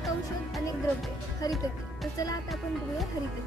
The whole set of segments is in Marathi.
एक औषध अनेक द्रव्ये हरितकी. तर चला आता आपण बघूया हरितकी.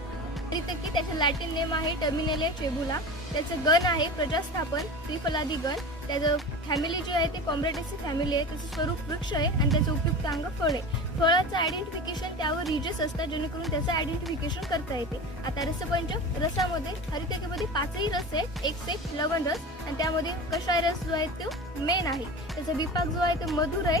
हरितकी त्याचे लॅटिन नेम आहे टर्मिनेलिया चेबुला. त्याचं गण आहे प्रजास्थापन त्रिफलादी गण. त्याचं फॅमिली जी आहे ते कॉम्ब्रेटेसी फॅमिली आहे. त्याचं स्वरूप वृक्ष आहे आणि त्याचं उपयुक्त अंग फळ आहे. फळाचं आयडेंटिफिकेशन त्यावर रिजेस असतात जेणेकरून त्याचं आयडेंटिफिकेशन करता येते. आता रसपंच रसामध्ये हरितकीमध्ये 5ही रस आहेत. एक सेफ लवण रस आणि त्यामध्ये कषाय रस जो आहे तो मेन आहे. त्याचा विपाक जो आहे तो मधुर आहे,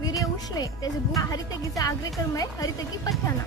वीर्य उष्ण आहे. त्याचं हरितकीचा आग्रक्रम आहे हरितकी पथ्याना.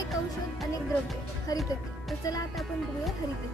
एक औषध अनेक द्रव्ये हरितकी. तर चला आता आपण बघूया हरितकी.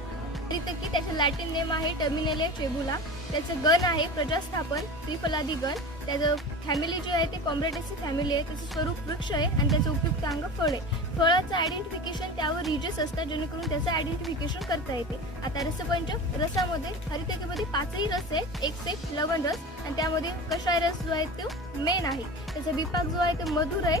हरितकी त्याचे लॅटिन नेम आहे टर्मिनेलिया चेबुला. त्याचं गण आहे प्रजास्थापन त्रिफलादी गण. त्याचं फॅमिली जी आहे ते कॉम्ब्रेटेसी फॅमिली आहे. त्याचं स्वरूप वृक्ष आहे आणि त्याचं उपयुक्त अंग फळ आहे. फळाचं आयडेंटिफिकेशन त्यावर रिजेस असतात जेणेकरून त्याचं आयडेंटिफिकेशन करता येते. आता रसपंच रसामध्ये हरितकीमध्ये 5ही रस आहेत. एक सेफ लवण रस आणि त्यामध्ये कषाय रस जो आहे तो मेन आहे. त्याचा विपाक जो आहे तो मधुर आहे,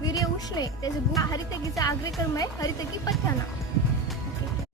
वीर्य उष्ण आहे. त्याचं हरितकीचा आग्रक्रम आहे हरितकी पथ्याना.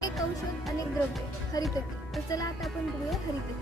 एक औषध अनेक द्रव्ये हरितकी. तर चला आता आपण बघूया हरितकी.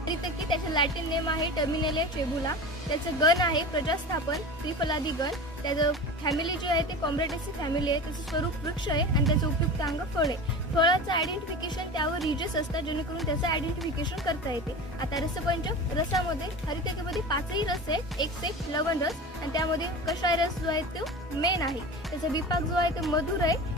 हरितकी त्याचे लॅटिन नेम आहे टर्मिनेलिया चेबुला. त्याचं गण आहे प्रजास्थापन त्रिफलादी गण. त्याचं फॅमिली जी आहे ते कॉम्ब्रेटेसी फॅमिली आहे. त्याचं स्वरूप वृक्ष आहे आणि त्याचं उपयुक्त अंग फळ आहे. फळाचं आयडेंटिफिकेशन त्यावर रिजेस असतात जेणेकरून त्याचं आयडेंटिफिकेशन करता येते. आता रसपंच रसामध्ये हरितकीमध्ये 5ही रस आहेत. एक सेफ लवण रस आणि त्यामध्ये कषाय रस जो आहे तो मेन आहे. त्याचा विपाक जो आहे तो मधुर आहे,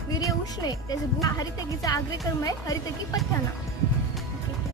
वीर्य उष्ण आहे. त्याचं हरितकीचा आग्रक्रम आहे हरितकी पथ्याना.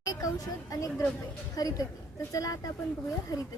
एक औषध अनेक द्रव्ये हरितकी. तर चला आता आपण बघूया हरितकी.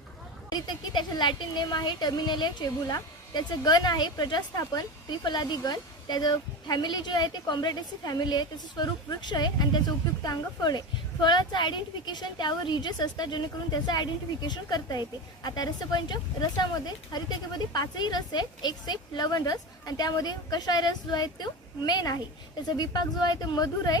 हरितकी त्याचे लॅटिन नेम आहे टर्मिनेलिया चेबुला. त्याचं गण आहे प्रजास्थापन त्रिफलादी गण. त्याचं फॅमिली जी आहे ते कॉम्ब्रेटेसी फॅमिली आहे. त्याचं स्वरूप वृक्ष आहे आणि त्याचं उपयुक्त अंग फळ आहे. फळाचं आयडेंटिफिकेशन त्यावर रिजेस असतात जेणेकरून त्याचं आयडेंटिफिकेशन करता येते. आता रसपंच रसामध्ये हरितकीमध्ये 5ही रस आहेत. एक सेफ लवण रस आणि त्यामध्ये कषाय रस जो आहे तो मेन आहे. त्याचा विपाक जो आहे तो मधुर आहे,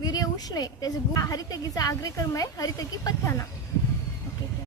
वीर्य उष्ण आहे. त्याचं हरितकीचा आग्रक्रम आहे हरितकी पथ्याना.